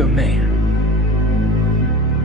a man.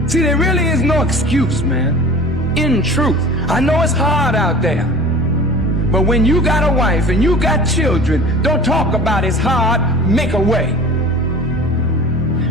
See, there really is no excuse, man, in truth. I know it's hard out there, but when you got a wife and you got children, don't talk about it's hard, make a way.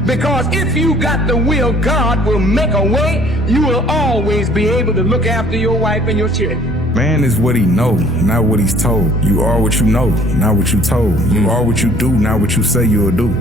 Because if you got the will, God will make a way. You will always be able to look after your wife and your children. Man is what he know, not what he's told. You are what you know, not what you told. You are what you do, not what you say you'll do.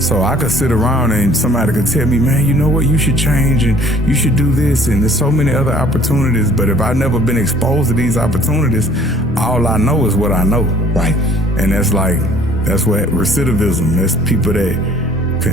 So I could sit around and somebody could tell me, man, you know what, you should change and you should do this, and there's so many other opportunities, but if I've never been exposed to these opportunities, all I know is what I know. Right. And that's what recidivism, that's people that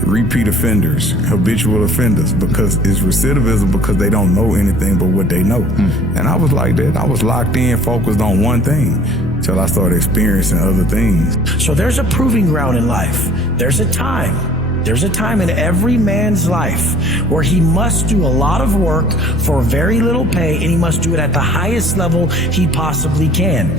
repeat offenders, habitual offenders, because it's recidivism because they don't know anything but what they know. And I was like that. I was locked in, focused on one thing till I started experiencing other things. So there's a proving ground in life. There's a time in every man's life where he must do a lot of work for very little pay, and he must do it at the highest level he possibly can.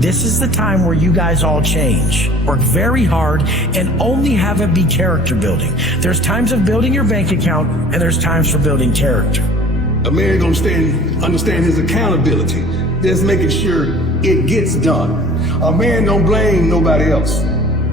This is the time where you guys all change. Work very hard and only have it be character building. There's times of building your bank account, and there's times for building character. A man gonna understand his accountability, just making sure it gets done. A man don't blame nobody else.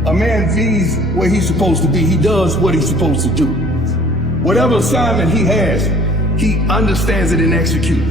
A man sees where he's supposed to be. He does what he's supposed to do. Whatever assignment he has, he understands it and executes.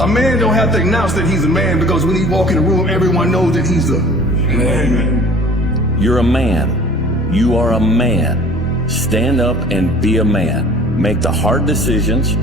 A man don't have to announce that he's a man, because when he walk in the room, everyone knows that he's a man. You're a man. You are a man. Stand up and be a man. Make the hard decisions.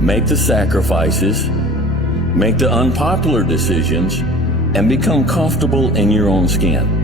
Make the sacrifices. Make the unpopular decisions, and become comfortable in your own skin.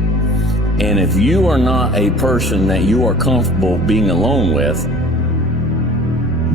And if you are not a person that you are comfortable being alone with,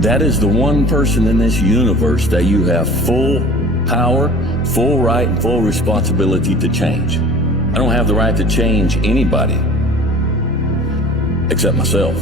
that is the one person in this universe that you have full power, full right, and full responsibility to change. I don't have the right to change anybody except myself.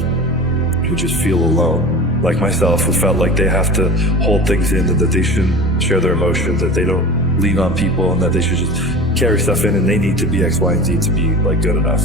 Who just feel alone, like myself, who felt like they have to hold things in, and that they shouldn't share their emotions, that they don't lean on people, and that they should just carry stuff in, and they need to be X, Y, and Z to be like good enough.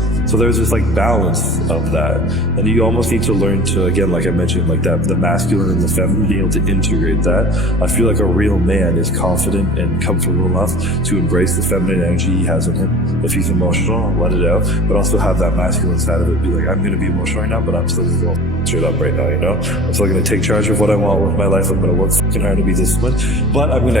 So there's this like balance of that, and you almost need to learn to, again, like I mentioned, like that, the masculine and the feminine, being able to integrate that. I feel like a real man is confident and comfortable enough to embrace the feminine energy he has in him. If he's emotional, let it out, but also have that masculine side of it. Be like, I'm going to be emotional right now, but I'm still going to go straight up right now, you know? I'm still going to take charge of what I want with my life. I'm going to work fucking hard to be disciplined, but I'm going to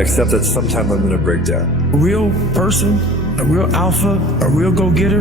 accept that sometime I'm going to break down. A real person, a real alpha, a real go-getter,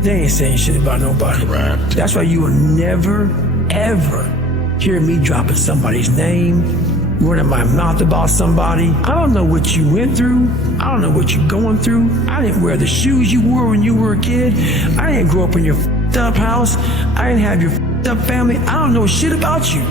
they ain't saying shit about nobody. Right. That's why you will never, ever hear me dropping somebody's name, running my mouth about somebody. I don't know what you went through. I don't know what you're going through. I didn't wear the shoes you wore when you were a kid. I didn't grow up in your up house. I didn't have your up family. I don't know shit about you.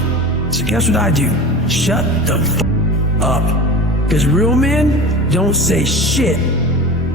So guess what I do? Shut the up. Because real men don't say shit.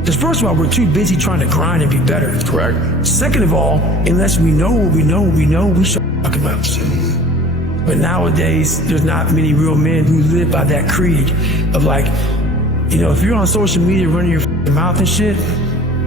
Because first of all, we're too busy trying to grind and be better. Correct. Second of all, unless we know what we know, we should talk about shit. But nowadays, there's not many real men who live by that creed of like, you know, if you're on social media running your mouth and shit,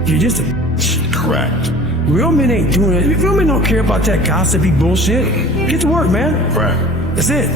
you're just a Correct. Real men ain't doing it. Real men don't care about that gossipy bullshit. Get to work, man. Right. That's it.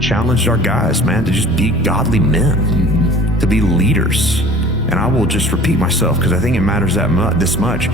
Challenged our guys, man, to just be godly men, to be leaders. And I will just repeat myself because I think it matters this much.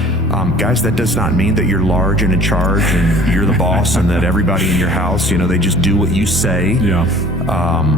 Guys, that does not mean that you're large and in charge and you're the boss and that everybody in your house, you know, they just do what you say. Yeah.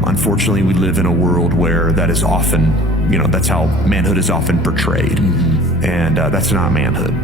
Unfortunately, we live in a world where that is often, you know, that's how manhood is often portrayed. And that's not manhood.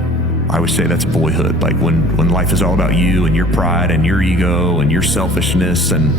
I would say that's boyhood. Like when life is all about you and your pride and your ego and your selfishness, and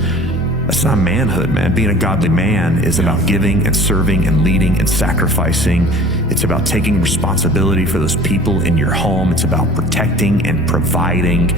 that's not manhood, man. Being a godly man is about giving and serving and leading and sacrificing. It's about taking responsibility for those people in your home. It's about protecting and providing.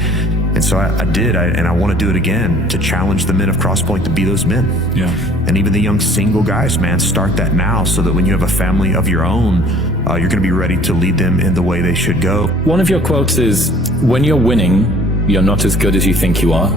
And so I did, and I want to do it again, to challenge the men of Crosspoint to be those men. Yeah. And even the young single guys, man, start that now so that when you have a family of your own, you're going to be ready to lead them in the way they should go. One of your quotes is, when you're winning, you're not as good as you think you are.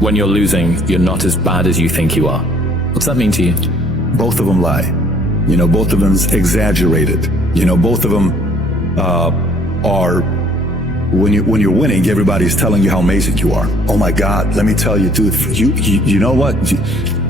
When you're losing, you're not as bad as you think you are. What's that mean to you? Both of them lie. You know, both of them exaggerated. You know, both of them are When you're winning, everybody's telling you how amazing you are. Oh my God, let me tell you, dude, you know what?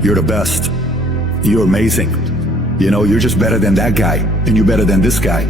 You're the best. You're amazing. You know, you're just better than that guy, and you're better than this guy.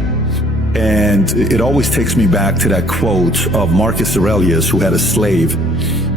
And it always takes me back to that quote of Marcus Aurelius, who had a slave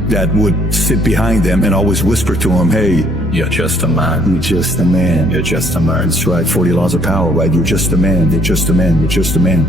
that would sit behind them and always whisper to him, hey, You're just a man. you're just a man. You're just a man. That's right, 40 laws of power, right? You're just a man. You're just a man. You're just a man.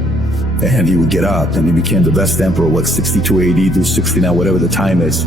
And he would get up, and he became the best emperor, 62 AD through 69, whatever the time is.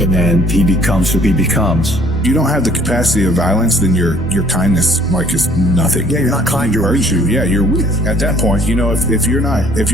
And then he becomes who he becomes. You don't have the capacity of violence, then your kindness is nothing. Yeah, you're not kind, you're weak. Virtue. Yeah, you're weak. At that point, if you're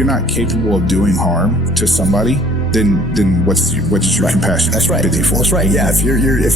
not capable of doing harm to somebody, then what is your compassion? That's right. Pity for? That's right. Yeah, if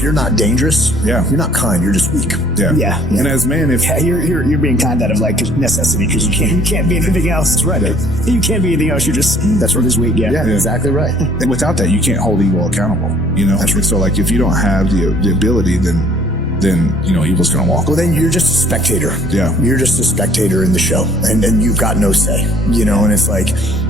you're not dangerous, Yeah. you're not kind. You're just weak. Yeah. Yeah. And as men, if You're being kind out of necessity because you can't be anything else. That's right. You can't be anything else. You're just that's what is weak. Yeah, exactly right. and without that, you can't hold evil accountable. That's right. So if you don't have the ability, then evil's gonna walk. Well, then you're just a spectator. Yeah. You're just a spectator in the show, and you've got no say. And it's like,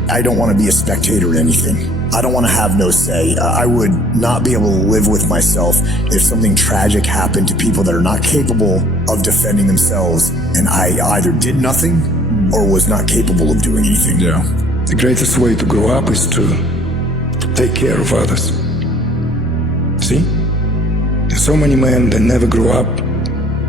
I don't want to be a spectator in anything. I don't want to have no say. I would not be able to live with myself if something tragic happened to people that are not capable of defending themselves, and I either did nothing or was not capable of doing anything. Yeah. The greatest way to grow up is to take care of others. See? There's so many men that never grow up.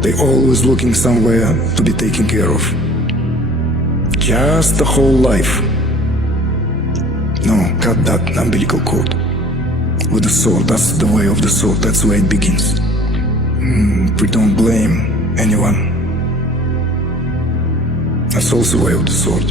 They always looking somewhere to be taken care of. Just the whole life. No, cut that umbilical cord. With the sword, that's the way of the sword. That's where it begins. We don't blame anyone. That's also the way of the sword.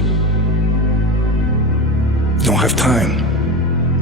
Don't have time.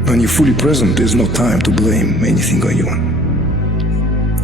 When you're fully present, there's no time to blame anything or anyone.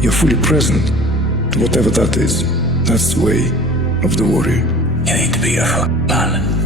You're fully present to whatever that is. That's the way of the warrior. You need to be a man.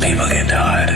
People get tired.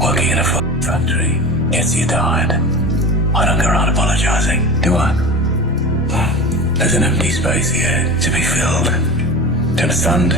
Working in a factory gets you tired. I don't go around apologizing, do I? There's an empty space here to be filled. Do you understand?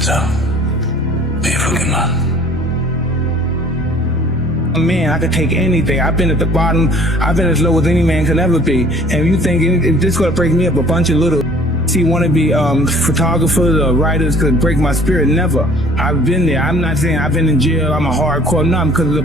So, be a fucking man. Man, I could take anything. I've been at the bottom. I've been as low as any man can ever be. And you think if this is gonna break me up, a bunch of little want to be photographers or writers could break my spirit? Never. I've been there. I'm not saying I've been in jail. I'm a hardcore numb because there's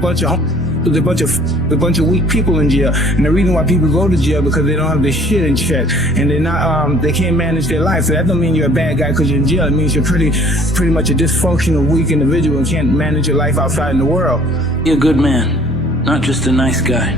a bunch of weak people in jail. And the reason why people go to jail because they don't have their shit in check and they're not they can't manage their life. So that don't mean you're a bad guy because you're in jail. It means you're pretty much a dysfunctional, weak individual and can't manage your life outside in the world. Be a good man, not just a nice guy.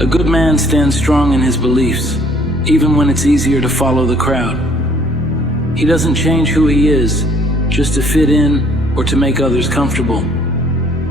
A good man stands strong in his beliefs, even when it's easier to follow the crowd. He doesn't change who he is just to fit in or to make others comfortable.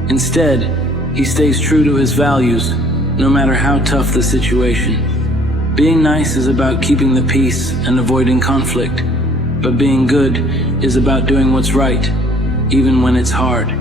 Instead, he stays true to his values, no matter how tough the situation. Being nice is about keeping the peace and avoiding conflict, but being good is about doing what's right, even when it's hard.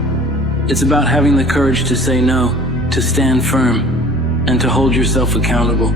It's about having the courage to say no, to stand firm, and to hold yourself accountable.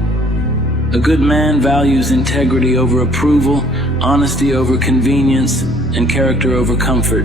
A good man values integrity over approval, honesty over convenience, and character over comfort.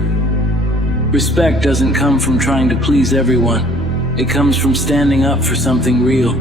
Respect doesn't come from trying to please everyone. It comes from standing up for something real.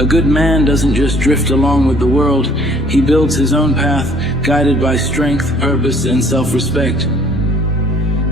A good man doesn't just drift along with the world. He builds his own path, guided by strength, purpose, and self-respect.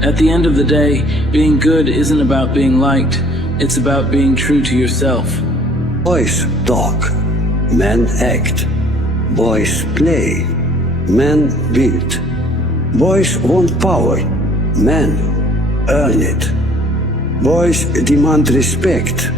At the end of the day, being good isn't about being liked. It's about being true to yourself. Boys talk. Men act. Boys play. Men build. Boys want power. Men earn it. Boys demand respect.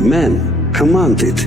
Men command it.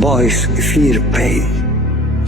Boys fear pain.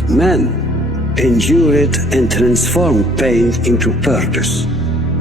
Men endure it and transform pain into purpose,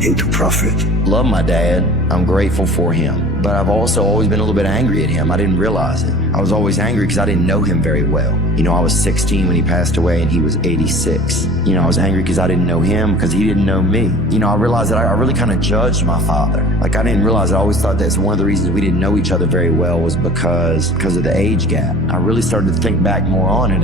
into profit. Love my dad. I'm grateful for him. But I've also always been a little bit angry at him. I didn't realize it. I was always angry because I didn't know him very well. I was 16 when he passed away and he was 86. I was angry because I didn't know him, because he didn't know me. I realized that I really kind of judged my father. I didn't realize, I always thought that one of the reasons we didn't know each other very well was because of the age gap. I really started to think back more on it,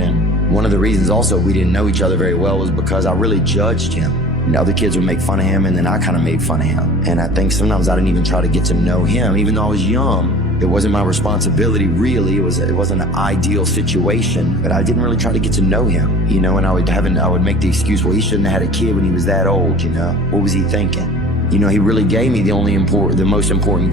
and one of the reasons also we didn't know each other very well was because I really judged him. And other kids would make fun of him, and then I kind of made fun of him. And I think sometimes I didn't even try to get to know him, even though I was young. It wasn't my responsibility, really. It wasn't an ideal situation, but I didn't really try to get to know him, you know. And I would make the excuse, well, he shouldn't have had a kid when he was that old, you know. What was he thinking? You know, he really gave me the most important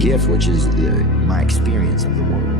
gift, which is my experience of the world.